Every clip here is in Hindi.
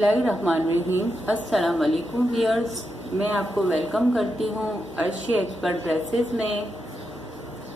बिस्मिल्लाहिर्रहमानिर्रहीम। अस्सलाम वालेकुम व्यूअर्स, मैं आपको वेलकम करती हूँ अर्शी एक्सपर्ट ड्रेसेस में।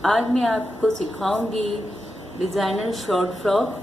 आज मैं आपको सिखाऊंगी डिज़ाइनर शॉर्ट फ्रॉक।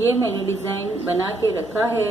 ये मैंने डिज़ाइन बना के रखा है।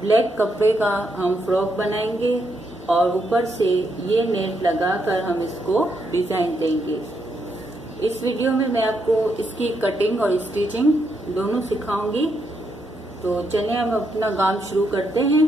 ब्लैक कपड़े का हम फ्रॉक बनाएंगे और ऊपर से ये नेट लगाकर हम इसको डिज़ाइन देंगे। इस वीडियो में मैं आपको इसकी कटिंग और स्टिचिंग दोनों सिखाऊंगी। तो चलिए हम अपना काम शुरू करते हैं।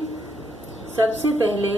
सबसे पहले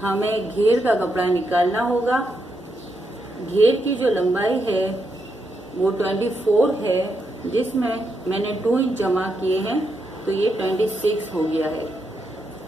हमें घेर का कपड़ा निकालना होगा। घेर की जो लंबाई है वो 24 है, जिसमें मैंने 2 इंच जमा किए हैं, तो ये 26 हो गया है।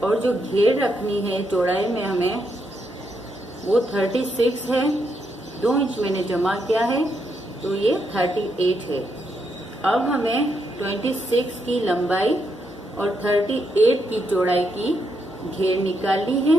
और जो घेर रखनी है चौड़ाई में हमें वो 36 है, 2 इंच मैंने जमा किया है, तो ये 38 है। अब हमें 26 की लंबाई और 38 की चौड़ाई की घेर निकालनी है।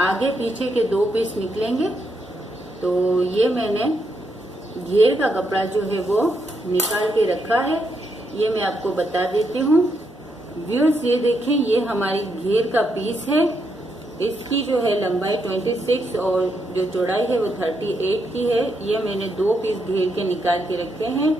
आगे पीछे के 2 पीस निकलेंगे। तो ये मैंने घेर का कपड़ा जो है वो निकाल के रखा है, ये मैं आपको बता देती हूँ। व्यूअर्स ये देखें, ये हमारी घेर का पीस है। इसकी जो है लंबाई 26 और जो चौड़ाई है वो 38 की है। ये मैंने 2 पीस घेर के निकाल के रखे हैं,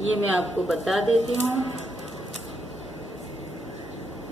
ये मैं आपको बता देती हूँ।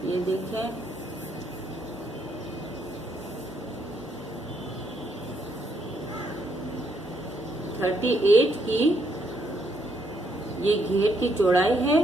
ये देखें, (38) की ये घेर की चौड़ाई है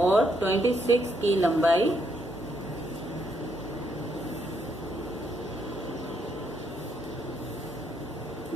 और 26 की लंबाई।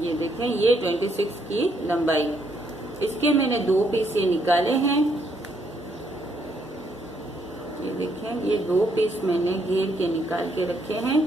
ये देखें, ये 26 की लंबाई। इसके मैंने 2 पीस ये निकाले हैं। ये देखें, ये 2 पीस मैंने घेर के निकाल के रखे हैं।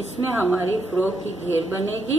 इसमें हमारी फ्रॉक की घेर बनेगी।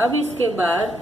अब इसके बाद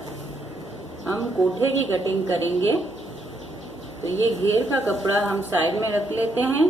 हम कोठे की कटिंग करेंगे। तो ये घेर का कपड़ा हम साइड में रख लेते हैं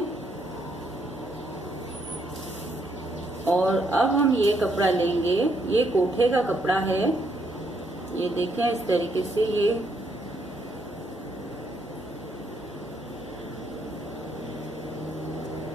और अब हम ये कपड़ा लेंगे। ये कोठे का कपड़ा है। ये देखें, इस तरीके से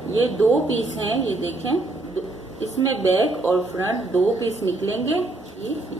ये 2 पीस हैं। ये देखें, इसमें बैक और फ्रंट 2 पीस निकलेंगे।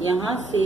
यहाँ से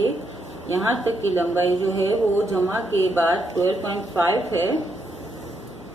यहाँ तक की लंबाई जो है वो जमा के बाद 12.5 है।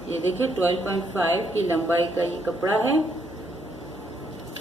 ये देखिए, 12.5 की लंबाई का ये कपड़ा है।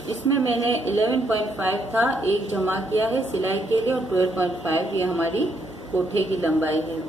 इसमें मैंने 11.5 था, एक जमा किया है सिलाई के लिए, और 12.5 ये हमारी कोठे की लंबाई है।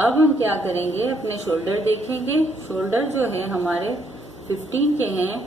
अब हम क्या करेंगे, अपने शोल्डर देखेंगे। शोल्डर जो है हमारे 15 के हैं,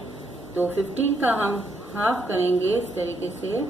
तो 15 का हम हाफ करेंगे इस तरीके से।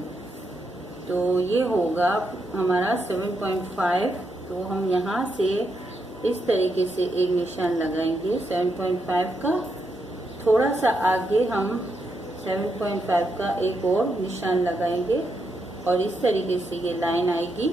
तो ये होगा हमारा 7.5। तो हम यहाँ से इस तरीके से एक निशान लगाएंगे 7.5 का। थोड़ा सा आगे हम 7.5 का एक और निशान लगाएंगे और इस तरीके से ये लाइन आएगी।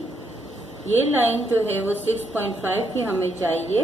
ये लाइन जो है वो 6.5 की हमें चाहिए।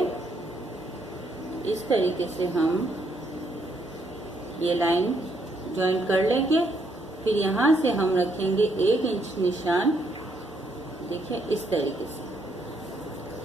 इस तरीके से हम ये लाइन ज्वाइन कर लेंगे। फिर यहाँ से हम रखेंगे 1 इंच निशान। देखिए, इस तरीके से।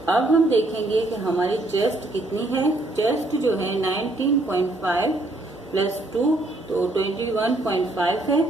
अब हम देखेंगे कि हमारी चेस्ट कितनी है। चेस्ट जो है 19.5 + 2 तो 21.5 है।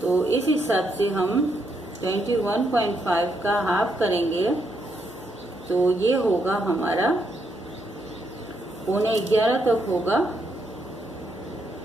तो इस हिसाब से हम 21.5 का हाफ करेंगे, तो ये होगा हमारा 11:15 तक होगा।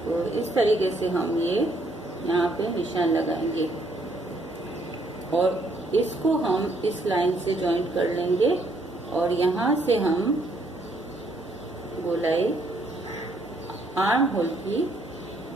तो इस तरीके से हम ये यहाँ पे निशान लगाएंगे और इसको हम इस लाइन से जॉइंट कर लेंगे और यहाँ से हम गोलाई आर्म होल की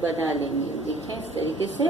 बना लेंगे। देखें, इस तरीके से।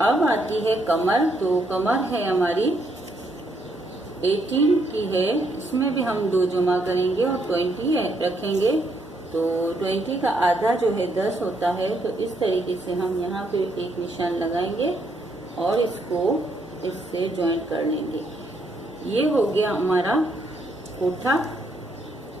अब आती है कमर। तो कमर है हमारी 18 की है। इसमें भी हम 2 जमा करेंगे और 20 रखेंगे। तो 20 का आधा जो है 10 होता है। तो इस तरीके से हम यहाँ पे एक निशान लगाएंगे और इसको इससे जॉइंट कर लेंगे। ये हो गया हमारा कोठा।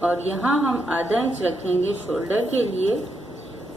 और यहाँ हम आधा इंच रखेंगे शोल्डर के लिए।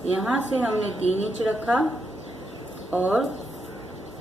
यहाँ से हमने 3 इंच रखा और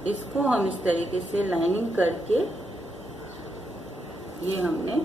इसको हम इस तरीके से लाइनिंग करके ये हमने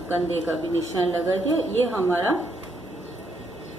कंधे का भी निशान लगा दिया। ये हमारा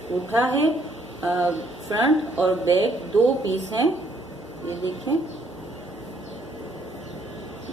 कोठा है, फ्रंट और बैक 2 पीस हैं। ये देखें,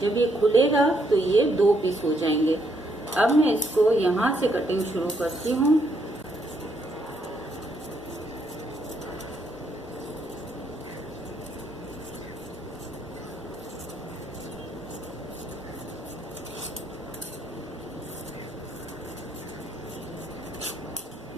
जब ये खुलेगा तो ये 2 पीस हो जाएंगे। अब मैं इसको यहाँ से कटिंग शुरू करती हूँ।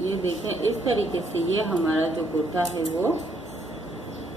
ये देखें, इस तरीके से ये हमारा जो कोठा है वो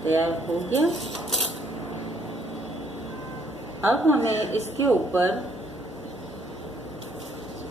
तैयार हो गया। अब हमें इसके ऊपर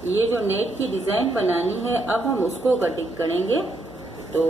ये जो नेट की डिजाइन बनानी है, अब हम उसको कटिंग करेंगे। तो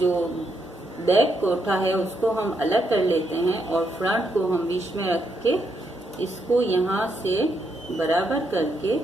जो बैक कोठा है उसको हम अलग कर लेते हैं और फ्रंट को हम बीच में रख के इसको यहाँ से बराबर करके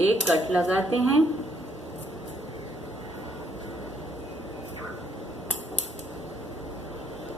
एक कट लगाते हैं।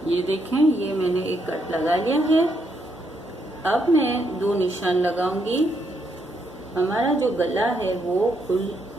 ये देखें, ये मैंने एक कट लगा लिया है। अब मैं 2 निशान लगाऊंगी। हमारा जो गला है वो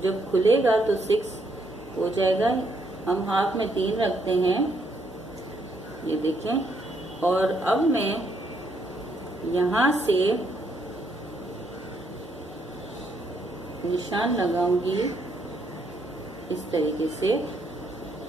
जब खुलेगा तो 6 हो जाएगा। हम हाफ में 3 रखते हैं, ये देखें। और अब मैं यहाँ से निशान लगाऊंगी इस तरीके से।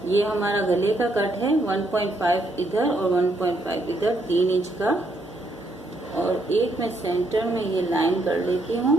ये हमारा गले का कट है, 1.5 इधर और 1.5 इधर, 3 इंच का। और एक मैं सेंटर में ये लाइन कर लेती हूँ।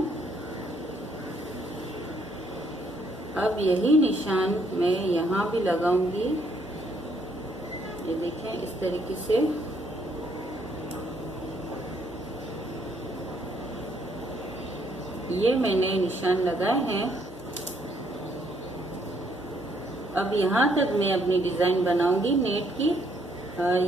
अब यही निशान मैं यहाँ भी लगाऊंगी, ये देखें इस तरीके से। ये मैंने निशान लगाए हैं। अब यहाँ तक मैं अपनी डिजाइन बनाऊंगी नेट की।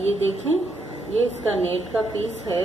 ये देखें, ये इसका नेट का पीस है,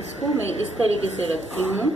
इसको मैं इस तरीके से रखती हूँ।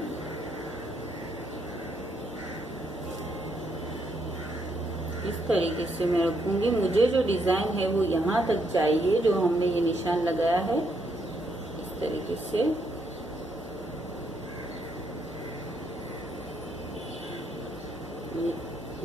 इस तरीके से मैं रखूंगी। मुझे जो डिजाइन है वो यहाँ तक चाहिए, जो हमने ये निशान लगाया है, इस तरीके से।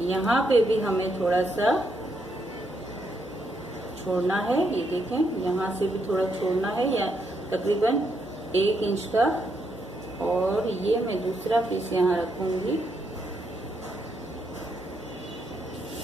यहाँ पे भी हमें थोड़ा सा छोड़ना है, ये देखें, यहाँ से भी थोड़ा छोड़ना है, या तकरीबन 1 इंच का। और ये मैं दूसरा पीस यहाँ रखूंगी,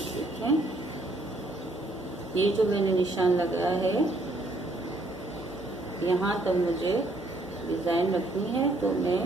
देखें। ये जो मैंने निशान लगाया है, यहाँ तक मुझे डिजाइन रखनी है। तो मैं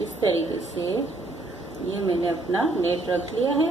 इस तरीके से ये मैंने अपना नेट रख लिया है।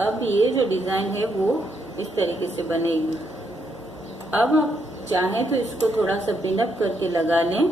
अब ये जो डिजाइन है वो इस तरीके से बनेगी। अब आप चाहें तो इसको थोड़ा सा पिनअप करके लगा लें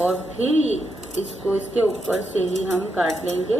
और फिर इसको इसके ऊपर से ही हम काट लेंगे।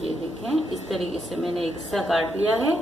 ये देखें, इस तरीके से मैंने एक हिस्सा काट लिया है।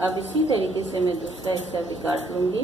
अब इसी तरीके से मैं दूसरा हिस्सा भी काट लूंगी।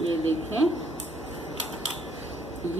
ये देखें,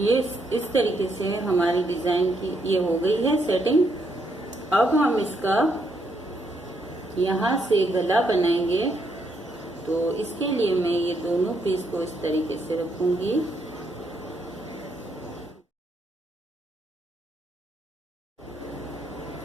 ये इस तरीके से हमारी डिजाइन की ये हो गई है सेटिंग। अब हम इसका यहाँ से गला बनाएंगे। तो इसके लिए मैं ये दोनों पीस को इस तरीके से रखूंगी।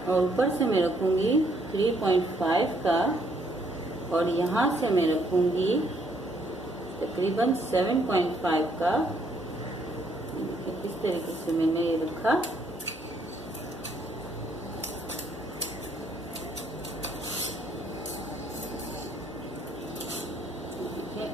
और ऊपर से मैं रखूंगी 3.5 का, और यहाँ से मैं रखूंगी तकरीबन 7.5 का। इस तरीके से मैंने ये रखा।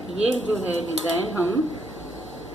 ये जो है डिजाइन हम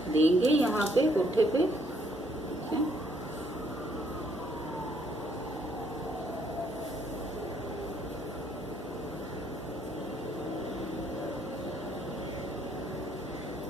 देंगे यहाँ पे कोठे पे।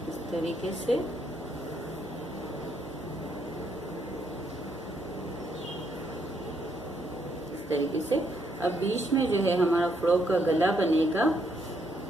इस तरीके से तरीके से। अब बीच में जो है हमारा फ्रॉक का गला बनेगा।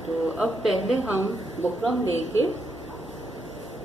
तो अब पहले हम बुकरम लेके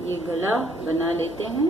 ये गला बना लेते हैं।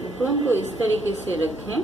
बुकरम को इस तरीके से रखें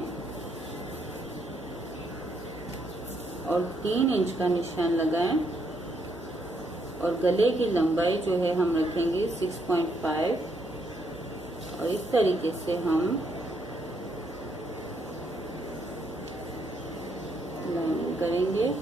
और 3 इंच का निशान लगाएं और गले की लंबाई जो है हम रखेंगे 6.5 और इस तरीके से हम लाइनिंग करेंगे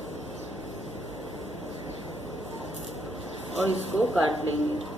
और इसको काट लेंगे।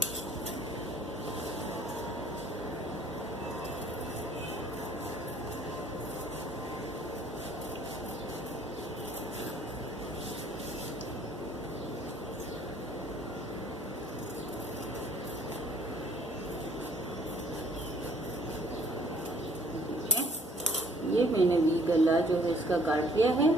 ये मैंने भी गला जो है इसका काट लिया है।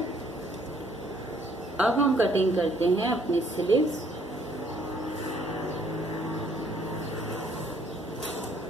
अब हम कटिंग करते हैं अपनी स्लीव्स।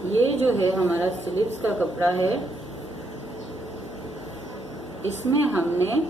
ये जो है हमारा स्लीव्स का कपड़ा है, इसमें हमने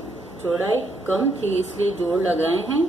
चौड़ाई कम थी इसलिए जोड़ लगाए हैं।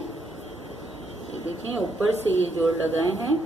ये देखिए ऊपर से ये जोड़ लगाए हैं।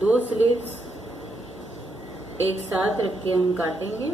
2 स्लीव्स एक साथ रख के हम काटेंगे।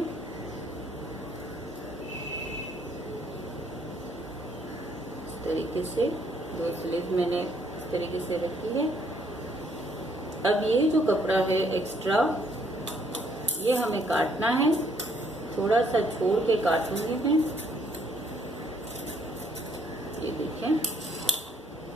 इस तरीके से 2 स्लीव मैंने इस तरीके से रखी है। अब ये जो कपड़ा है एक्स्ट्रा, ये हमें काटना है। थोड़ा सा छोड़ के काटूंगी मैं। ये देखें।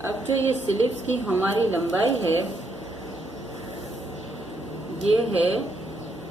अब जो ये स्लीव्स की हमारी लंबाई है ये है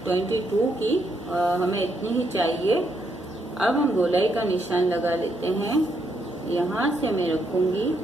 22 की, हमें इतनी ही चाहिए। अब हम गोलाई का निशान लगा लेते हैं। यहाँ से मैं रखूंगी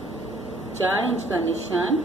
4 इंच का निशान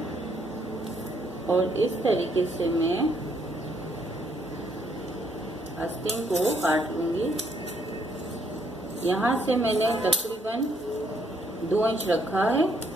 और इस तरीके से मैं आस्तीन को काट लूंगी। यहाँ से मैंने तकरीबन 2 इंच रखा है।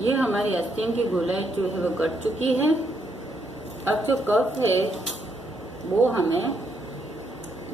ये हमारी आस्तीन की गोलाई जो है वो कट चुकी है। अब जो कफ है वो हमें,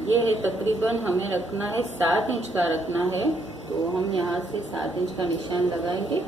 ये है तकरीबन हमें रखना है 7 इंच का रखना है। तो हम यहाँ से 7 इंच का निशान लगाएंगे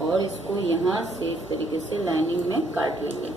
और इसको यहाँ से इस तरीके से लाइनिंग में काट लेंगे।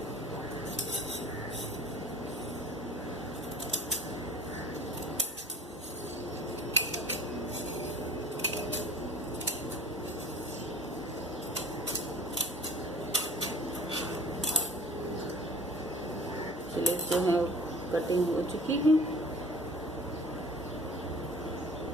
जो है कटिंग हो चुकी है।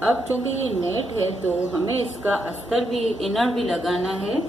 अब चूंकि ये नेट है तो हमें इसका अस्तर भी, इनर भी लगाना है,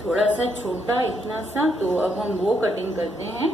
थोड़ा सा छोटा इतना सा। तो अब हम वो कटिंग करते हैं।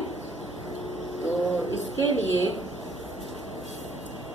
तो इसके लिए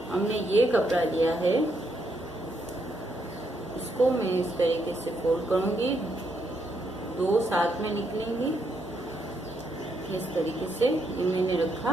हमने ये कपड़ा लिया है, इसको मैं इस तरीके से फोल्ड करूंगी, 2 साथ में निकलेंगी। इस तरीके से ये मैंने रखा।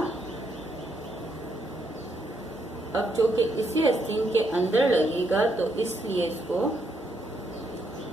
अब जो कि इसी आस्तीन के अंदर लगेगा तो इसलिए इसको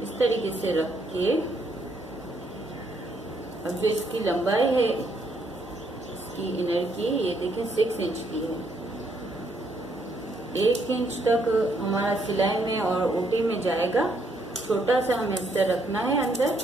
इस तरीके से रख के, अब जो इसकी लंबाई है इसकी इनर की, ये देखें 6 इंच की है। 1 इंच तक हमारा सिलाई में और ओटी में जाएगा। छोटा सा हमें अस्तर रखना है अंदर।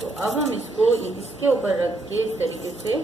तो अब हम इसको इसके ऊपर रख के इस तरीके से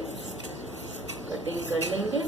कटिंग कर लेंगे।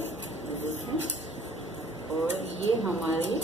और ये हमारी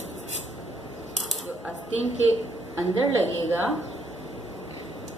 जो आस्तीन के अंदर लगेगा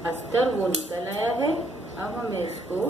अस्तर वो निकल आया है। अब हमें इसको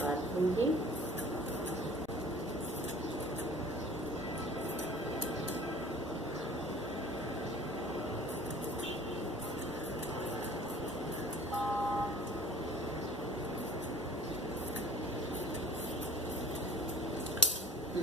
काट लूंगी।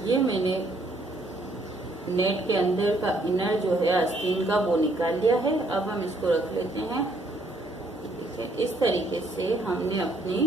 ये मैंने नेट के अंदर का इनर जो है आस्तीन का वो निकाल लिया है। अब हम इसको रख लेते हैं। ठीक है, इस तरीके से हमने अपनी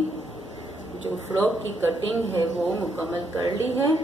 जो फ्रॉक की कटिंग है वो मुकम्मल कर ली है।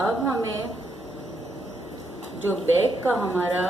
अब हमें जो बैक का हमारा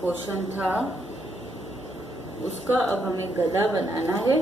पोर्शन था उसका अब हमें गला बनाना है।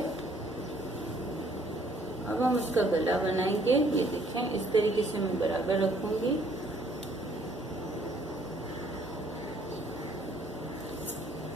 अब हम उसका गला बनाएंगे। ये देखें, इस तरीके से मैं बराबर रखूंगी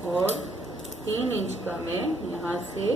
और 3 इंच का मैं यहाँ से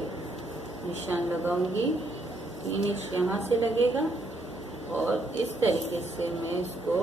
निशान लगाऊंगी। 3 इंच यहाँ से लगेगा और इस तरीके से मैं इसको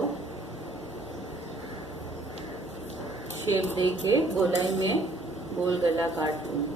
शेप देके गोलाई में गोल गला काट लूंगी।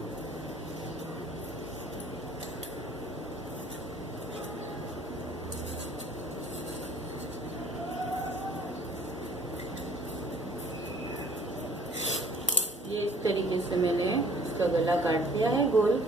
ये इस तरीके से मैंने इसका गला काट लिया है गोल।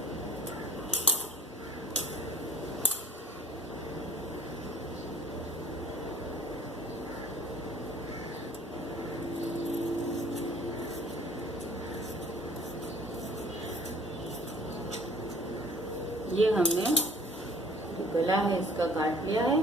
ये हमने जो गला है इसका काट लिया है।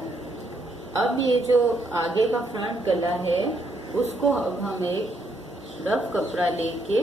अब ये जो आगे का फ्रंट गला है उसको अब हम एक रफ कपड़ा लेके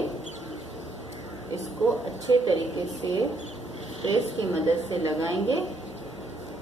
इसको अच्छे तरीके से प्रेस की मदद से लगाएंगे।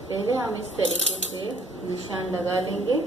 पहले हम इस तरीके से निशान लगा लेंगे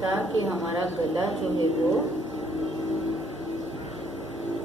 ताकि हमारा गला जो है वो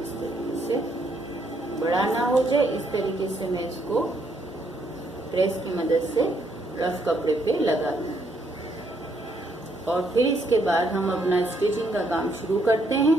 इस तरीके से बड़ा ना हो जाए। इस तरीके से मैं इसको प्रेस की मदद से रफ कपड़े पे लगा दूँ और फिर इसके बाद हम अपना स्टिचिंग का काम शुरू करते हैं।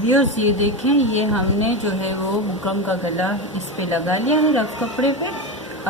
व्यूअर्स, ये देखें, ये हमने जो है वो बुकरम का गला इस पे लगा लिया है रफ कपड़े पे।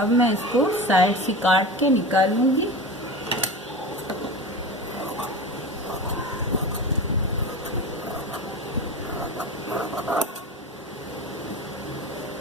अब मैं इसको साइड से काट के निकालूंगी।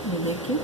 ये देखिए,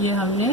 ये हमने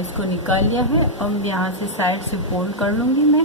इसको निकाल लिया है। अब यहाँ से साइड से फोल्ड कर लूंगी मैं।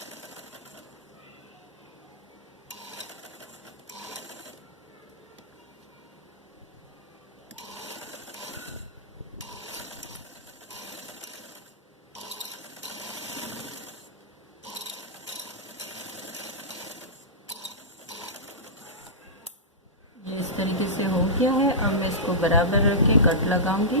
इस तरीके से हो गया है। अब मैं इसको बराबर रख के कट लगाऊंगी।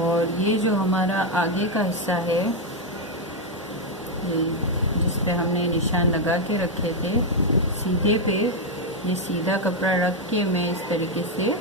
और ये जो हमारा आगे का हिस्सा है, ये जिस पे हमने निशान लगा के रखे थे, सीधे पे ये सीधा कपड़ा रख के मैं इस तरीके से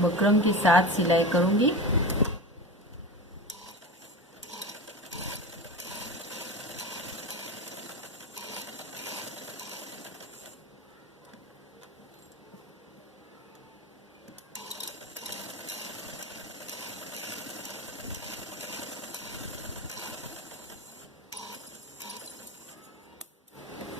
बुकरम के साथ सिलाई करूंगी।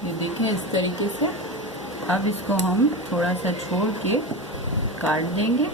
ये देखिए, इस तरीके से। अब इसको हम थोड़ा सा छोड़ के काट देंगे।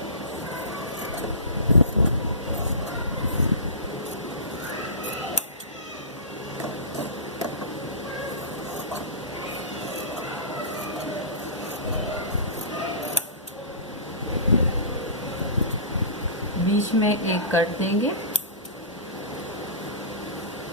बीच में एक कट देंगे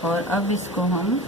और अब इसको हम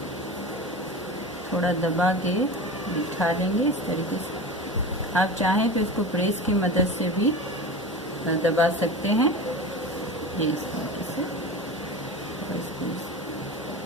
थोड़ा दबा के बिठा देंगे इस तरीके से। आप चाहें तो इसको प्रेस की मदद से भी दबा सकते हैं। ये इस तरीके से और इसको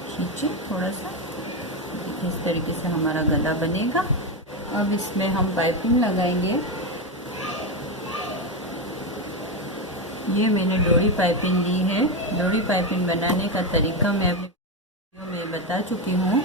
खींचे थोड़ा सा। देखिए, इस तरीके से हमारा गला बनेगा। अब इसमें हम पाइपिंग लगाएंगे। ये मैंने डोरी पाइपिंग ली है। डोरी पाइपिंग बनाने का तरीका मैं अपनी वीडियो में बता चुकी हूँ।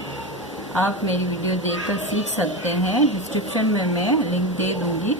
आप मेरी वीडियो देखकर सीख सकते हैं। डिस्क्रिप्शन में मैं लिंक दे दूँगी।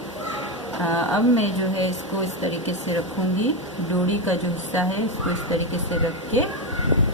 अब मैं जो है इसको इस तरीके से रखूँगी। डोरी का जो हिस्सा है इसको इस तरीके से रख के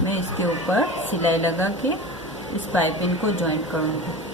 मैं इसके ऊपर सिलाई लगा के इस पाइपिंग को जॉइंट करूँगी।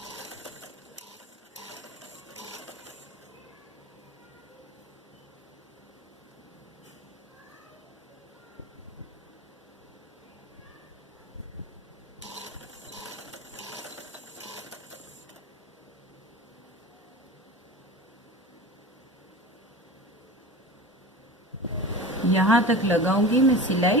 यहाँ तक लगाऊंगी मैं सिलाई।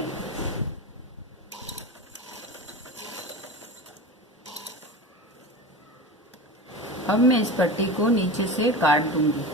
अब मैं इस पट्टी को नीचे से काट दूंगी।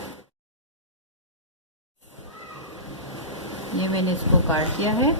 ये मैंने इसको काट दिया है।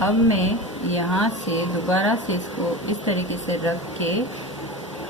अब मैं यहाँ से दोबारा से इसको इस तरीके से रख के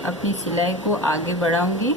अपनी सिलाई को आगे बढ़ाऊंगी।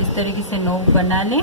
इस तरीके से नोक बना लें।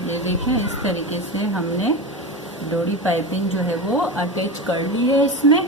ये देखें, इस तरीके से हमने डोरी पाइपिंग जो है वो अटैच कर ली है इसमें।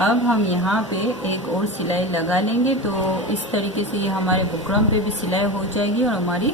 अब हम यहाँ पे एक और सिलाई लगा लेंगे तो इस तरीके से ये हमारे बुकरम पे भी सिलाई हो जाएगी और हमारी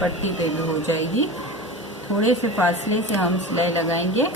पट्टी पे भी हो जाएगी। थोड़े से फासले से हम सिलाई लगाएंगे।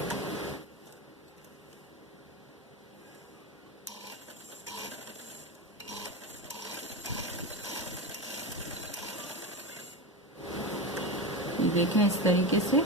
देखें, इस तरीके से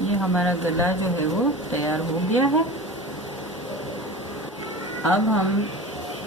ये हमारा गला जो है वो तैयार हो गया है। अब हम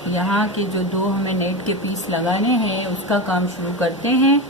यहाँ के जो दो हमें नेट के पीस लगाने हैं उसका काम शुरू करते हैं।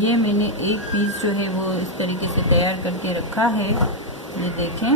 ये मैंने एक पीस जो है वो इस तरीके से तैयार करके रखा है। ये देखें,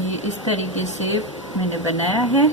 ये इस तरीके से मैंने बनाया है।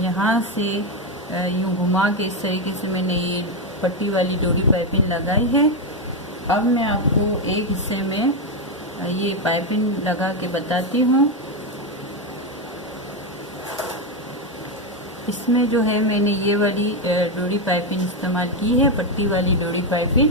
यहाँ से यूँ घुमा के इस तरीके से मैंने ये पट्टी वाली डोरी पाइपिंग लगाई है। अब मैं आपको एक हिस्से में ये पाइपिंग लगा के बताती हूँ। इसमें जो है मैंने ये वाली डोरी पाइपिंग इस्तेमाल की है, पट्टी वाली डोरी पाइपिंग।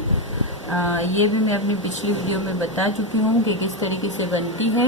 ये भी मैं अपनी पिछली वीडियो में बता चुकी हूँ कि किस तरीके से बनती है।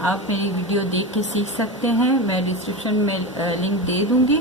आप मेरी वीडियो देख के सीख सकते हैं, मैं डिस्क्रिप्शन में लिंक दे दूँगी।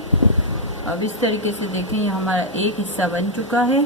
अब इस तरीके से देखें, ये हमारा एक हिस्सा बन चुका है।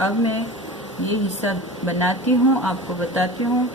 अब मैं ये हिस्सा बनाती हूँ, आपको बताती हूँ।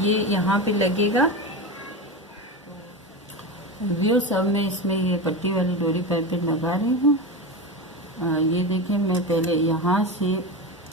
ये यहाँ पे लगेगा व्यूअर्स। अब मैं इसमें ये पट्टी वाली डोरी पाइपिंग लगा रही हूँ। ये देखें, मैं पहले यहाँ से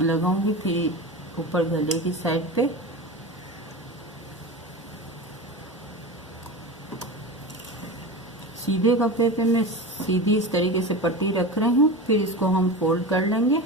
लगाऊंगी, फिर ऊपर गले की साइड पे। सीधे कपड़े पे मैं सीधी इस तरीके से पट्टी रख रही हूँ, फिर इसको हम फोल्ड कर लेंगे।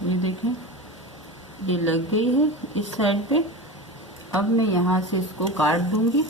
ये देखें, ये लग गई है इस साइड पे। अब मैं यहाँ से इसको काट दूंगी।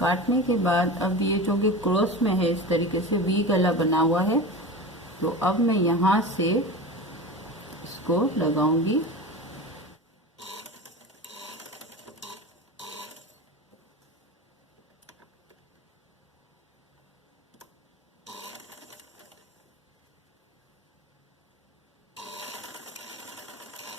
काटने के बाद अब ये जो कि क्रॉस में है, इस तरीके से वी गला बना हुआ है, तो अब मैं यहाँ से इसको लगाऊंगी।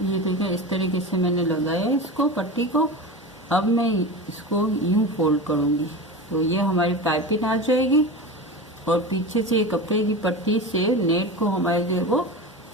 ये देखिए इस तरीके से मैंने लगाया इसको, पट्टी को। अब मैं इसको यूं फोल्ड करूंगी तो ये हमारी पाइपिंग आ जाएगी और पीछे से कपड़े की पट्टी से नेट को हमारे जो वो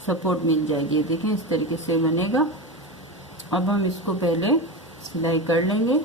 सपोर्ट मिल जाएगी। ये देखें इस तरीके से बनेगा। अब हम इसको पहले सिलाई कर लेंगे,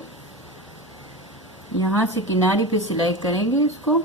यहाँ से किनारी पे सिलाई करेंगे इसको।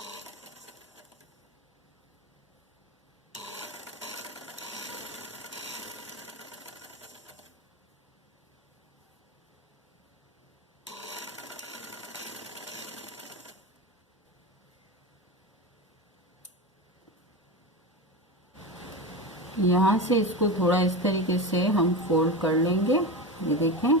यहाँ से इसको थोड़ा इस तरीके से हम फोल्ड कर लेंगे। ये देखें,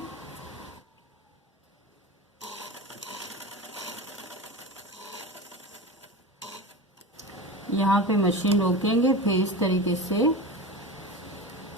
यहाँ पे मशीन रोकेंगे, फिर इस तरीके से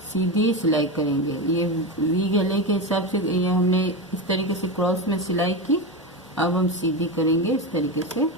सीधी सिलाई करेंगे। ये वी गले के हिसाब से ये हमने इस तरीके से क्रॉस में सिलाई की। अब हम सीधी करेंगे इस तरीके से।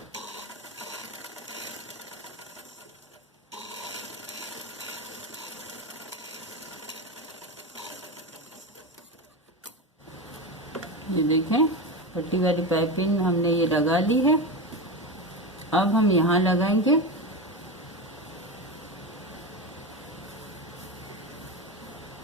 ये देखें पट्टी वाली पाइपिंग हमने ये लगा ली है। अब हम यहाँ लगाएंगे।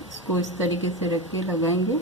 इसको इस तरीके से रख के लगाएंगे।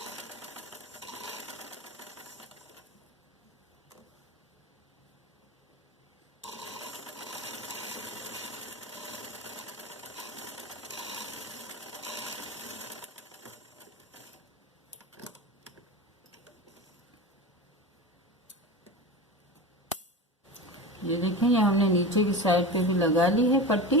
ये देखें, ये हमने नीचे की साइड पे भी लगा ली है पट्टी।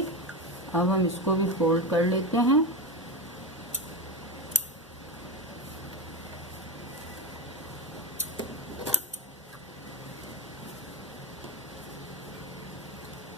अब हम इसको भी फोल्ड कर लेते हैं।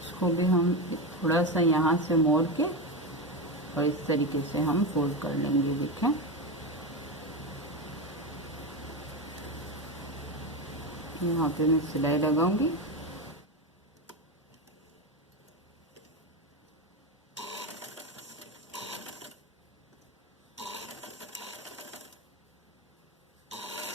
इसको भी हम थोड़ा सा यहाँ से मोड़ के और इस तरीके से हम फोल्ड कर लेंगे। देखें, यहाँ पे मैं सिलाई लगाऊंगी।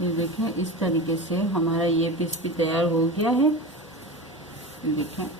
ये देखें इस तरीके से हमारा ये पीस भी तैयार हो गया है। देखें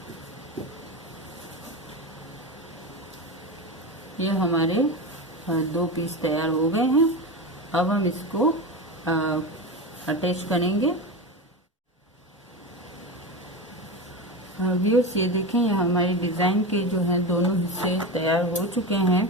ये हमारे 2 पीस तैयार हो गए हैं। अब हम इसको अटैच करेंगे। व्यूअर्स ये देखें, ये हमारे डिज़ाइन के जो है दोनों हिस्से तैयार हो चुके हैं।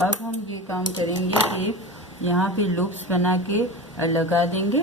अब हम ये काम करेंगे कि यहाँ पे लूप्स बना के लगा देंगे,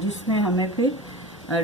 जिसमें हमें फिर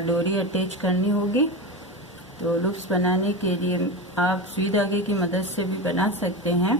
डोरी अटैच करनी होगी। तो लूप्स बनाने के लिए आप सुई धागे की मदद से भी बना सकते हैं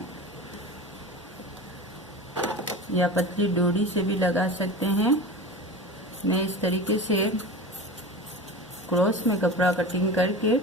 या पतली डोरी से भी लगा सकते हैं। मैं इस तरीके से क्रॉस में कपड़ा कटिंग करके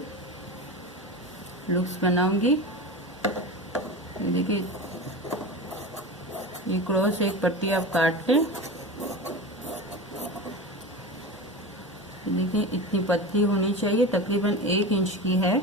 लूप्स बनाऊंगी। देखिए ये क्रॉस एक पट्टी आप काट लें। देखिए इतनी पतली होनी चाहिए, तकरीबन 1 इंच की है।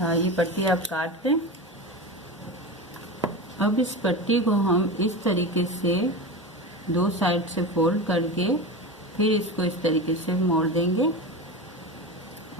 हाँ, ये पट्टी आप काट लें। अब इस पट्टी को हम इस तरीके से 2 साइड से फोल्ड करके फिर इसको इस तरीके से मोड़ देंगे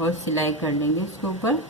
और सिलाई कर लेंगे इसके ऊपर।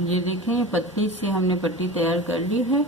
ये देखें पतली सी हमने पट्टी तैयार कर ली है।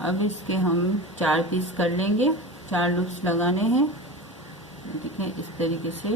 अब इसके हम 4 पीस कर लेंगे, 4 लूप्स लगाने हैं। देखें इस तरीके से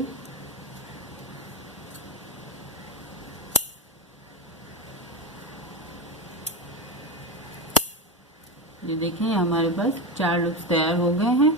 ये देखें हमारे पास 4 लूप्स तैयार हो गए हैं।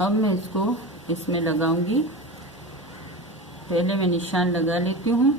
अब मैं इसको इसमें लगाऊंगी। पहले मैं निशान लगा लेती हूँ।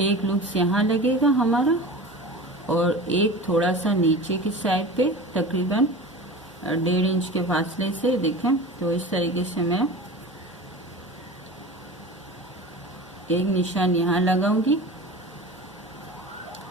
एक लूप्स यहाँ लगेगा हमारा और एक थोड़ा सा नीचे की साइड पे तकरीबन 1.5 इंच के फासले से। देखें तो इस तरीके से मैं एक निशान यहाँ लगाऊंगी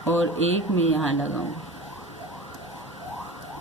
और एक मैं यहाँ लगाऊंगी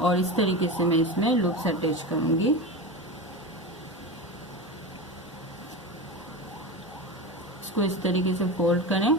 और इस तरीके से मैं इसमें लूप्स अटैच करूंगी। इसको इस तरीके से फोल्ड करें,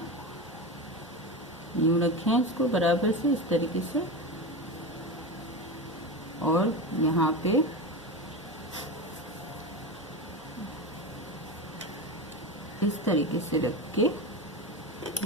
यूँ रखें इसको बराबर से इस तरीके से और यहाँ पे इस तरीके से रख के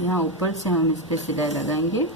यहाँ ऊपर से हम इस पे सिलाई लगाएंगे।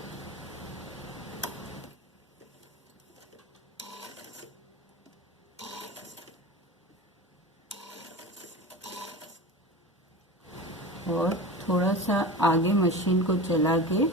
और थोड़ा सा आगे मशीन को चला के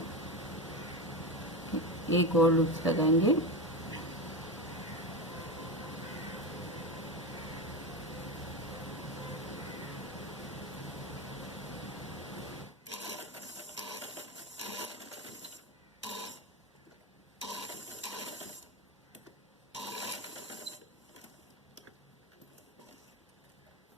एक और लूप्स लगाएंगे।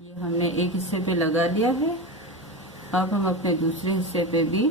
ये हमने एक हिस्से पे लगा लिया है। अब हम अपने दूसरे हिस्से पे भी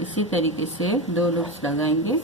इसी तरीके से 2 लूप्स लगाएंगे।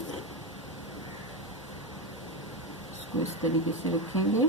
इसको इस तरीके से रखेंगे।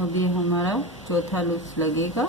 अब ये हमारा चौथा लूप्स लगेगा।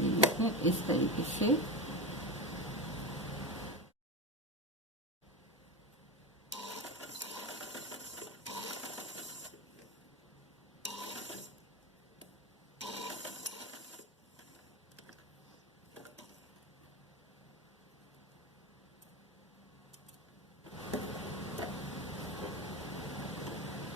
ये देखें इस तरीके से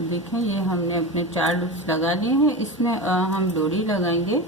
देखें ये हमने अपने 4 लूप्स लगा लिए हैं। इसमें हम डोरी लगाएंगे,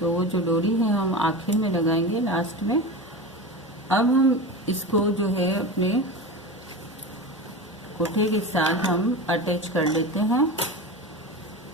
तो वो जो डोरी है हम आखिर में लगाएंगे, लास्ट में। अब हम इसको जो है अपने कोठे के साथ हम अटैच कर लेते हैं।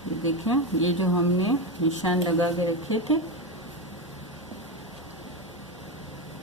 ये देखें ये जो हमने निशान लगा के रखे थे,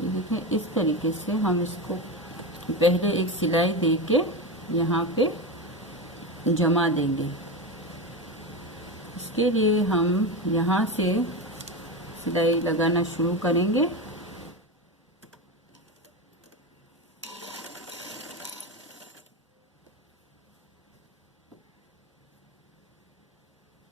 ये देखें इस तरीके से हम इसको पहले एक सिलाई दे के यहाँ पे जमा देंगे। इसके लिए हम यहाँ से सिलाई लगाना शुरू करेंगे।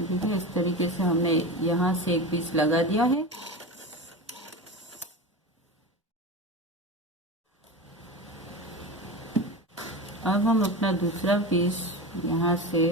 देखिए इस तरीके से हमने यहाँ से एक पीस लगा दिया है। अब हम अपना दूसरा पीस यहाँ से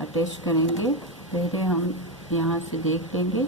अटैच करेंगे। पहले हम यहाँ से देख लेंगे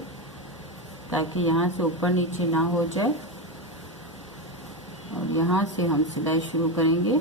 ताकि यहाँ से ऊपर नीचे ना हो जाए, और यहाँ से हम सिलाई शुरू करेंगे।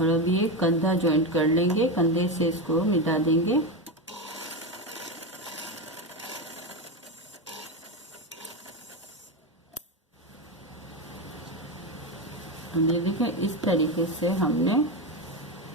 और अब ये कंधा जॉइंट कर लेंगे, कंधे से इसको मिटा देंगे। अब ये देखें, इस तरीके से हमने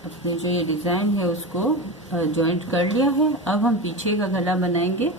अपनी जो ये डिज़ाइन है उसको जॉइंट कर लिया है। अब हम पीछे का गला बनाएंगे।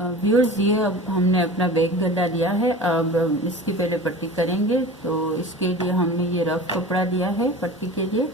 व्यूअर्स, ये अब हमने अपना बैक गला लिया है। अब इसकी पहले पट्टी करेंगे, तो इसके लिए हमने ये रफ कपड़ा दिया है पट्टी के लिए,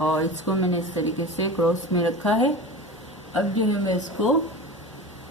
और इसको मैंने इस तरीके से क्रॉस में रखा है। अब जो है मैं इसको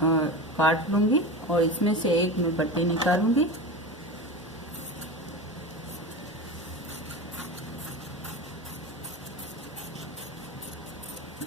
काट लूँगी और इसमें से एक मैं पट्टी निकालूंगी।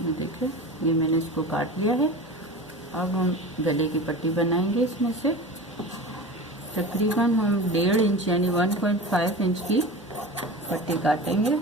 देखिए, ये मैंने इसको काट लिया है। अब हम गले की पट्टी बनाएंगे। इसमें से तकरीबन हम 1.5 इंच यानी 1.5 इंच की पट्टी काटेंगे।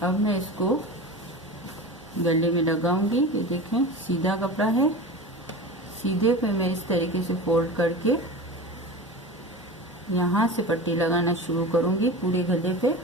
अब मैं इसको गले में लगाऊंगी। ये देखें, सीधा कपड़ा है, सीधे पे मैं इस तरीके से फोल्ड करके यहाँ से पट्टी लगाना शुरू करूंगी पूरे गले पे।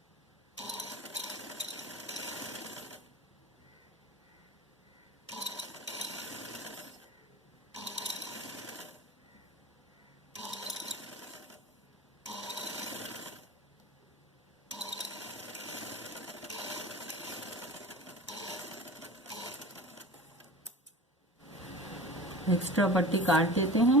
एक्स्ट्रा पट्टी काट देते हैं।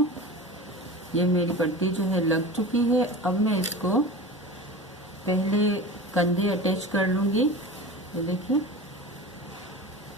ये मेरी पट्टी जो है लग चुकी है। अब मैं इसको पहले कंधे अटैच कर लूँगी। तो देखिए,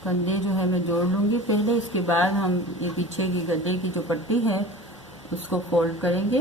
कंधे जो है मैं जोड़ लूँगी पहले, इसके बाद हम ये पीछे की गले की जो पट्टी है उसको फोल्ड करेंगे।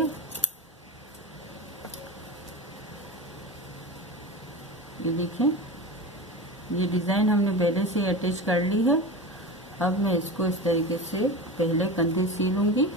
ये देखें, ये डिज़ाइन हमने पहले से अटैच कर ली है। अब मैं इसको इस तरीके से पहले कंधे सी लूँगी।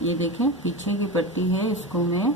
ये देखें, पीछे की पट्टी है, इसको मैं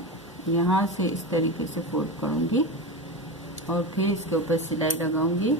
यहाँ से इस तरीके से फोल्ड करूँगी और फिर इसके ऊपर सिलाई लगाऊंगी।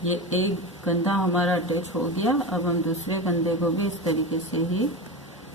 ये एक कंधा हमारा अटैच हो गया। अब हम दूसरे कंधे को भी इस तरीके से ही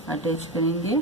अटैच करेंगे।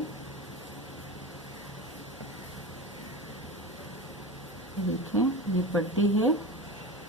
देखें, ये पट्टी है,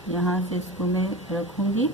यहाँ से इसको मैं रखूंगी।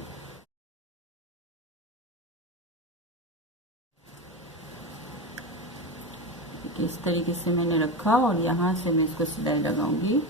इस तरीके से मैंने रखा और यहाँ से मैं इसको सिलाई लगाऊंगी।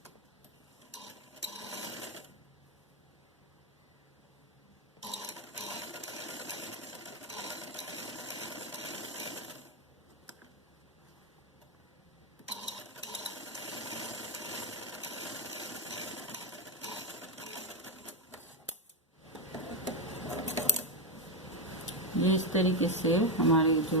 ये इस तरीके से हमारे जो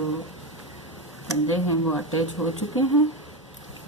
कंधे हैं वो अटैच हो चुके हैं।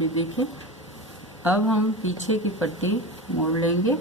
ये देखिए, अब हम पीछे की पट्टी मोड़ लेंगे।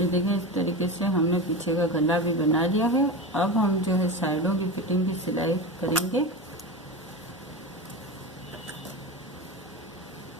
ये देखें, इस तरीके से हमने पीछे का गला भी बना लिया है। अब हम जो है साइडों की फिटिंग की सिलाई करेंगे।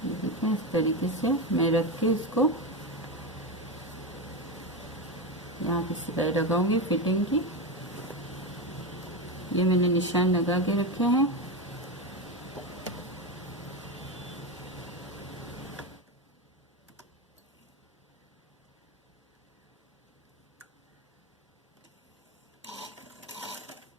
ये देखें, इस तरीके से मैं रख के इसको यहाँ पे सिलाई लगाऊंगी फिटिंग की। ये मैंने निशान लगा के रखे हैं।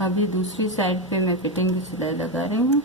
अभी दूसरी साइड पे मैं फिटिंग की सिलाई लगा रही हूँ।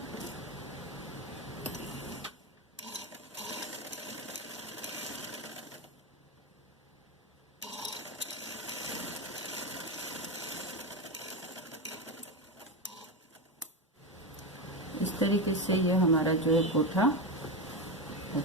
इस तरीके से ये हमारा जो है कोठा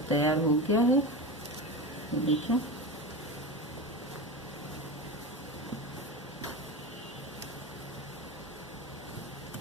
तैयार हो गया है। ये देखिए,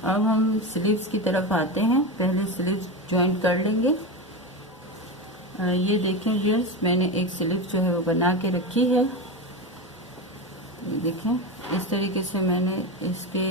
अब हम स्लीव्स की तरफ आते हैं। पहले स्लीव्स जॉइंट कर लेंगे। ये देखें व्यूअर्स, मैंने एक स्लीव जो है वो बना के रखी है। ये देखें, इस तरीके से मैंने इसके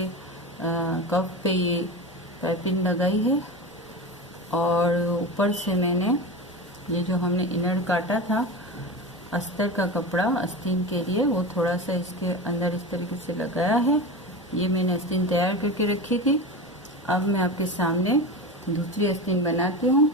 कफ पे ये पाइपिंग लगाई है और ऊपर से मैंने ये जो हमने इनर काटा था अस्तर का कपड़ा आस्तीन के लिए, वो थोड़ा सा इसके अंदर इस तरीके से लगाया है। ये मैंने आस्तीन तैयार करके रखी थी। अब मैं आपके सामने दूसरी आस्तीन बनाती हूँ।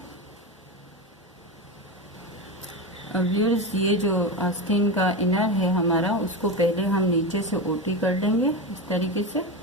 अब व्यूअर्स, ये जो आस्तीन का इनर है हमारा, उसको पहले हम नीचे से ओटी कर लेंगे इस तरीके से।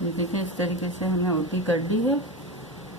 ये देखिए, इस तरीके से हमने ओटी कर ली है।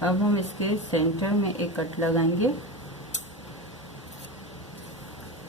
अब हम इसके सेंटर में एक कट लगाएंगे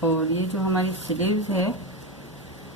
और ये जो हमारी स्लीव्स है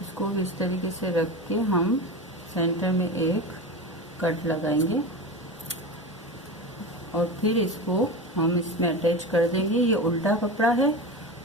इसको भी इस तरीके से रख के हम सेंटर में एक कट लगाएंगे और फिर इसको हम इसमें अटैच कर देंगे। ये उल्टा कपड़ा है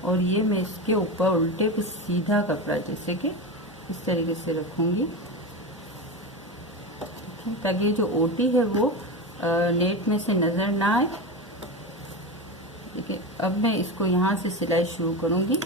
और ये मैं इसके ऊपर उल्टे पे सीधा कपड़ा जैसे कि इस तरीके से रखूँगी, ताकि जो ओटी है वो नेट में से नज़र ना आए। देखिए, अब मैं इसको यहाँ से सिलाई शुरू करूँगी।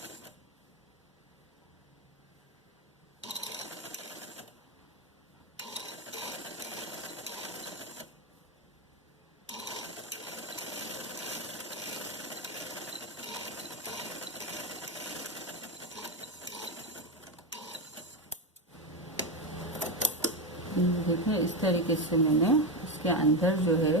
देखिए, इस तरीके से मैंने इसके अंदर जो है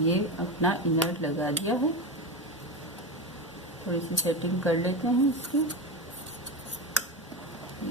ये अपना इनर लगा दिया है। थोड़ी सी सेटिंग कर लेते हैं इसकी।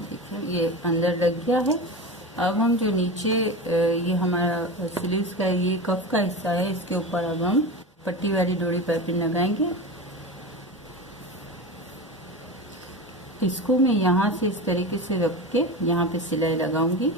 देखिए, ये अंदर लग गया है। अब हम जो नीचे ये हमारा स्लीव्स का ये कफ का हिस्सा है, इसके ऊपर अब हम पट्टी वाली डोरी पाइपिंग लगाएंगे। इसको मैं यहाँ से इस तरीके से रख के यहाँ पे सिलाई लगाऊंगी।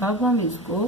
अब हम इसको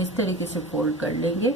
इस तरीके से फोल्ड कर लेंगे।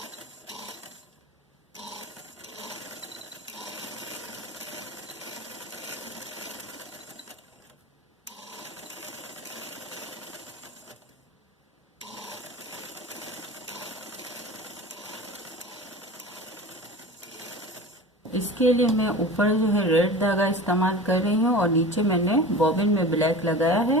इसके लिए मैं ऊपर जो है रेड धागा इस्तेमाल कर रही हूँ और नीचे मैंने बॉबिन में ब्लैक लगाया है।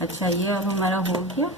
अच्छा, ये अब हमारा हो गया।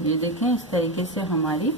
ये देखें, इस तरीके से हमारी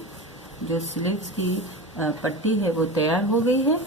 जो स्लीव्स की पट्टी है वो तैयार हो गई है।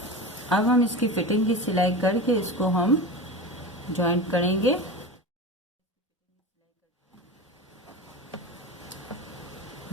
अब हम इसकी फिटिंग की सिलाई करके इसको हम जॉइंट करेंगे।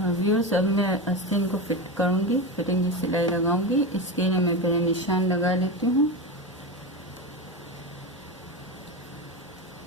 व्यूअर्स, अब मैं आस्तीन को फिट करूंगी, फिटिंग की सिलाई लगाऊंगी। इसके लिए मैं पहले निशान लगा लेती हूँ।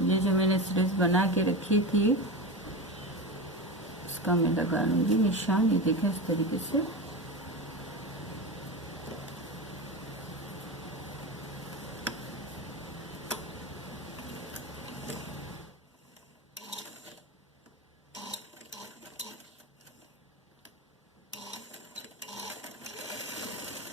ये जो मैंने स्लीव्स बना के रखी थी इसका मैं लगा लूंगी निशान। ये देखें, इस तरीके से।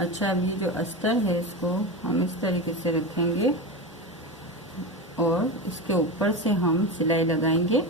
अच्छा, अब ये जो अस्तर है इसको हम इस तरीके से रखेंगे और इसके ऊपर से हम सिलाई लगाएंगे।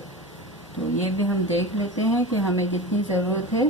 तो ये भी हम देख लेते हैं कि हमें कितनी ज़रूरत है।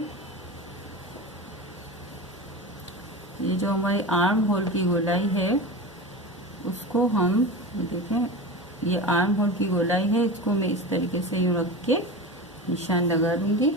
ये जो हमारी आर्म होल की गोलाई है उसको हम देखें, ये आर्म होल की गोलाई है, इसको मैं इस तरीके से यूँ रख के निशान लगा दूंगी।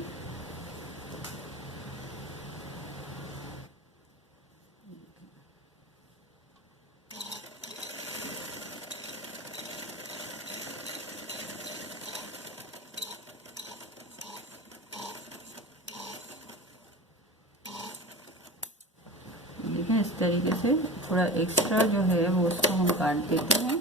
इस तरीके से थोड़ा एक्स्ट्रा जो है वो उसको हम काट देते हैं।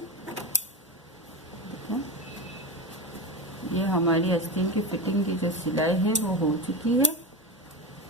ये हमारी आस्तीन की फिटिंग की जो सिलाई है वो हो चुकी है।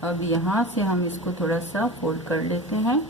अब यहाँ से हम इसको थोड़ा सा फोल्ड कर लेते हैं।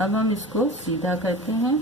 अब हम इसको सीधा करते हैं।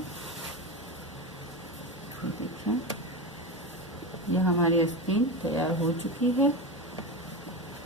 देखें, ये हमारी आस्तीन तैयार हो चुकी है।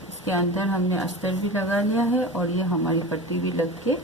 इसके अंदर हमने अस्तर भी लगा लिया है और ये हमारी पट्टी भी लग के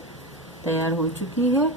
तैयार हो चुकी है।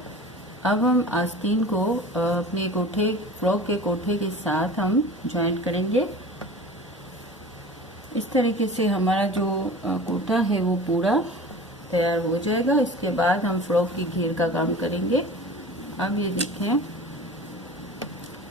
अब हम आस्तीन को अपने कोठे, फ्रॉक के कोठे के साथ हम जॉइंट करेंगे। इस तरीके से हमारा जो कोठा है वो पूरा तैयार हो जाएगा। इसके बाद हम फ्रॉक की घेर का काम करेंगे। अब ये देखें,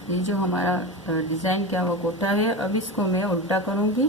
ये जो हमारा डिज़ाइन किया हुआ कोटा है, अब इसको मैं उल्टा करूँगी।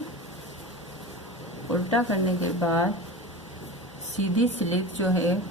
उल्टा करने के बाद सीधी स्लीव जो है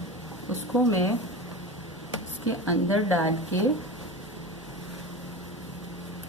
उसको मैं इसके अंदर डाल के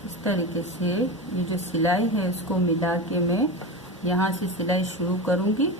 इस तरीके से ये जो सिलाई है उसको मिला के मैं यहाँ से सिलाई शुरू करूँगी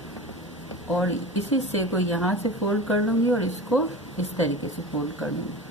और इस हिस्से को यहाँ से फोल्ड कर लूँगी और इसको इस तरीके से फोल्ड कर लूँगी।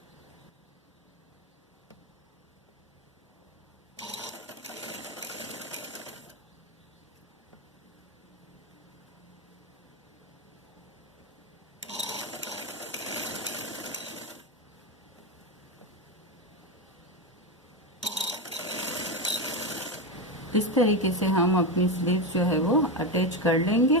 इस तरीके से हम अपनी स्लीव्स जो है वो अटैच कर लेंगे।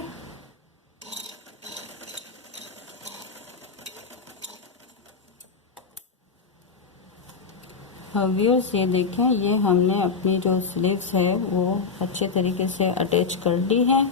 व्यूअर्स ये देखें, ये हमने अपनी जो स्लीव्स है वो अच्छे तरीके से अटैच कर ली है।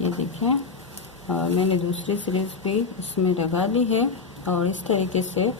ये देखें, मैंने दूसरी स्लीव्स भी इसमें लगा ली है और इस तरीके से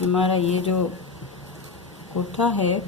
हमारा ये जो कुर्ता है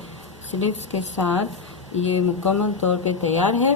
स्लीव्स के साथ ये मुकम्मल तौर पे तैयार है।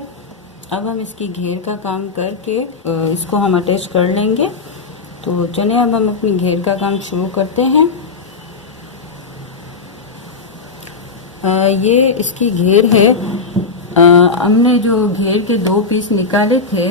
अब हम इसकी घेर का काम करके इसको हम अटैच कर लेंगे। तो चलिए अब हम अपनी घेर का काम शुरू करते हैं। ये इसकी घेर है। हमने जो घेर के 2 पीस निकाले थे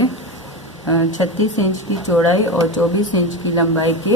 36 इंच की चौड़ाई और 24 इंच की लंबाई के,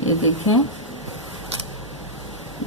ये देखें,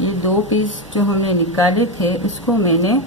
ये 2 पीस जो हमने निकाले थे उसको मैंने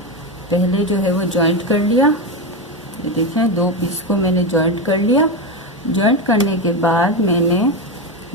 पहले जो है वो जॉइंट कर लिया। ये देखें, 2 पीस को मैंने जॉइंट कर लिया। जॉइंट करने के बाद मैंने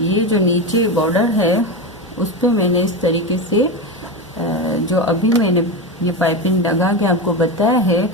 ये जो नीचे बॉर्डर है उस पर मैंने इस तरीके से जो अभी मैंने ये पाइपिंग लगा के आपको बताया है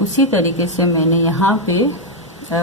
उसी तरीके से मैंने यहाँ पे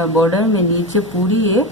बॉर्डर में नीचे पूरी ये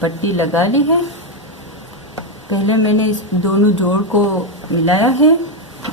पट्टी लगा ली है। पहले मैंने इस दोनों जोड़ को मिलाया है,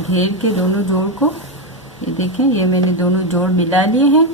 घेर के दोनों जोड़ को। ये देखें, ये मैंने दोनों जोड़ मिला लिए हैं।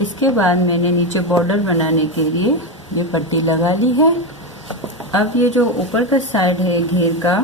इसके बाद मैंने नीचे बॉर्डर बनाने के लिए ये पट्टी लगा ली है। अब ये जो ऊपर का साइड है घेर का,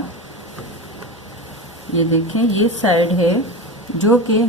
ये देखें, ये साइड है जो कि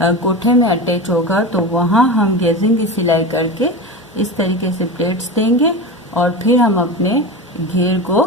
कोठे में अटैच होगा, तो वहाँ हम गेजिंग की सिलाई करके इस तरीके से प्लेट्स देंगे और फिर हम अपने घेर को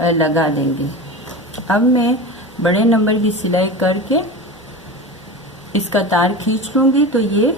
लगा देंगे। अब मैं बड़े नंबर की सिलाई करके इसका तार खींच लूँगी तो ये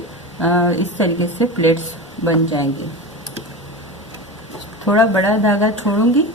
इस तरीके से प्लेट्स बन जाएंगी। थोड़ा बड़ा धागा छोड़ूंगी।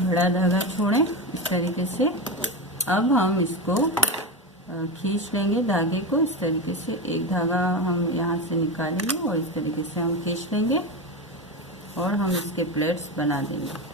बड़ा धागा छोड़ें इस तरीके से। अब हम इसको खींच लेंगे धागे को इस तरीके से। एक धागा हम यहाँ से निकालेंगे और इस तरीके से हम खींच लेंगे और हम इसके प्लेट्स बना देंगे।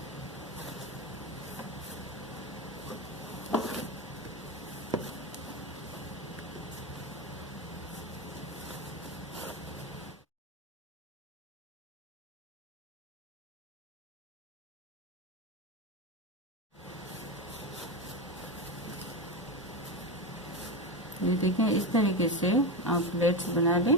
ये देखें, इस तरीके से आप प्लेट्स बना लें।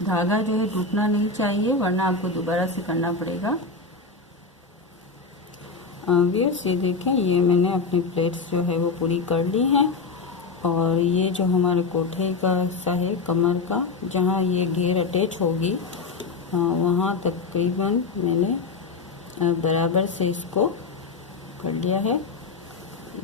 धागा जो है टूटना नहीं चाहिए वरना आपको दोबारा से करना पड़ेगा। व्यूअर्स ये देखें, ये मैंने अपनी प्लेट्स जो है वो पूरी कर ली हैं और ये जो हमारे कोठे का हिस्सा है कमर का, जहाँ ये घेर अटैच होगी वहाँ तकरीबन मैंने बराबर से इसको कर लिया है।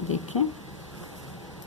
देखें,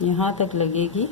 यहाँ तक लगेगी,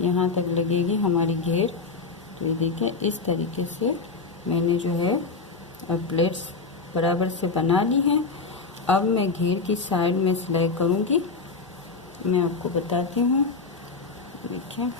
यहाँ तक लगेगी हमारी घेर। तो ये देखें, इस तरीके से मैंने जो है प्लेट्स बराबर से बना ली हैं। अब मैं घेर की साइड में सिलाई करूँगी, मैं आपको बताती हूँ। देखें,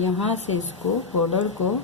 यहाँ से इसको बॉर्डर को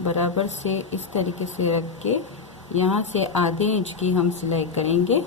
बराबर से इस तरीके से रख के यहाँ से आधे इंच की हम सिलाई करेंगे।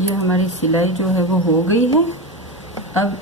ये हमारी सिलाई जो है वो हो गई है। अब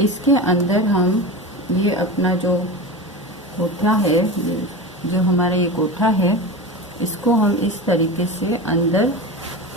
इसके अंदर हम ये अपना जो कोठा है, ये जो हमारा ये कोठा है, इसको हम इस तरीके से अंदर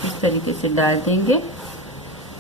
इस तरीके से डाल देंगे।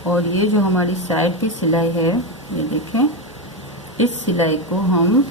और ये जो हमारी साइड की सिलाई है, ये देखें, इस सिलाई को हम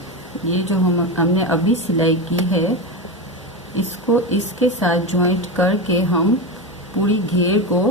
ये जो हमने अभी सिलाई की है, इसको इसके साथ जॉइंट करके हम पूरी घेर को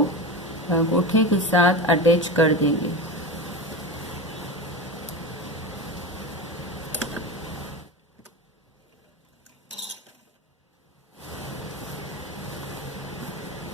कोठे के साथ अटैच कर देंगे।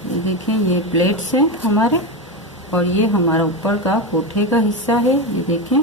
ये देखें, ये प्लेट्स हैं हमारे और ये हमारा ऊपर का कोठे का हिस्सा है। ये देखें,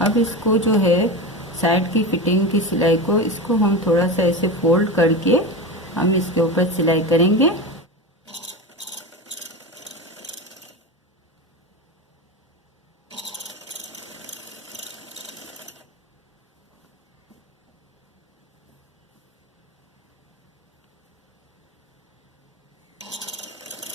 अब इसको जो है साइड की फिटिंग की सिलाई को, इसको हम थोड़ा सा ऐसे फोल्ड करके हम इसके ऊपर सिलाई करेंगे।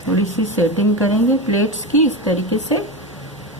थोड़ी सी सेटिंग करेंगे प्लेट्स की इस तरीके से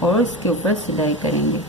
और इसके ऊपर सिलाई करेंगे।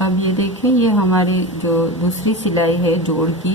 अब ये देखें, ये हमारी जो दूसरी सिलाई है जोड़ की,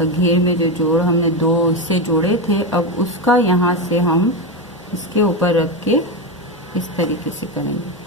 घेर में जो जोड़ हमने दो हिस्से जोड़े थे, अब उसका यहाँ से हम इसके ऊपर रख के इस तरीके से करेंगे।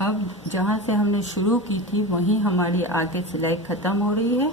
अब जहाँ से हमने शुरू की थी वहीं हमारी आगे सिलाई ख़त्म हो रही है।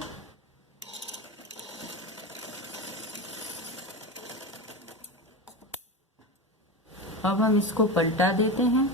अब हम इसको पलटा देते हैं।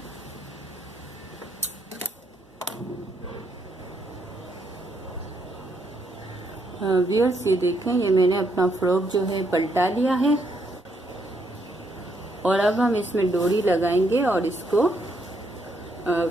व्यूअर्स, ये देखें, ये मैंने अपना फ्रॉक जो है पलटा लिया है और अब हम इसमें डोरी लगाएंगे और इसको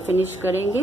फिनिश करेंगे।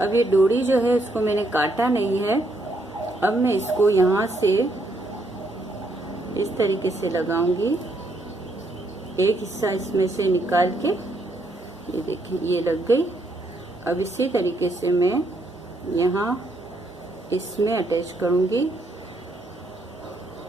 अब ये डोरी जो है इसको मैंने काटा नहीं है। अब मैं इसको यहाँ से इस तरीके से लगाऊंगी, एक हिस्सा इसमें से निकाल के। ये देखिए, ये लग गई। अब इसी तरीके से मैं यहाँ इसमें अटैच करूंगी।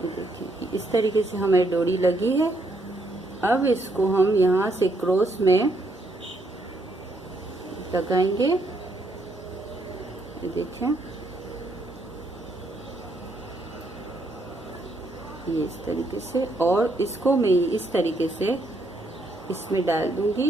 देखिए, इस तरीके से हमारी डोरी लगी है। अब इसको हम यहाँ से क्रॉस में लगाएंगे। ये देखिए, ये इस तरीके से, और इसको मैं इस तरीके से इसमें डाल दूंगी।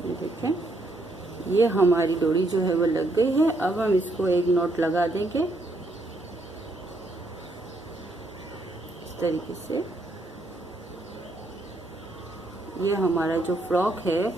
ये देखें, ये हमारी डोरी जो है वो लग गई है। अब हम इसको एक नॉट लगा देंगे इस तरीके से। ये हमारा जो फ्रॉक है,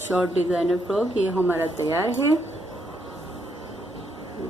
शॉर्ट डिजाइनर फ्रॉक, ये हमारा तैयार है।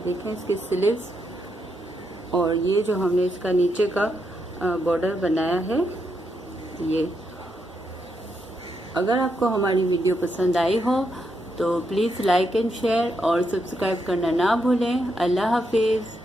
देखें इसके स्लीव्स, और ये जो हमने इसका नीचे का बॉर्डर बनाया है। ये अगर आपको हमारी वीडियो पसंद आई हो तो प्लीज़ लाइक एंड शेयर और सब्सक्राइब करना ना भूलें। अल्लाह हाफिज़।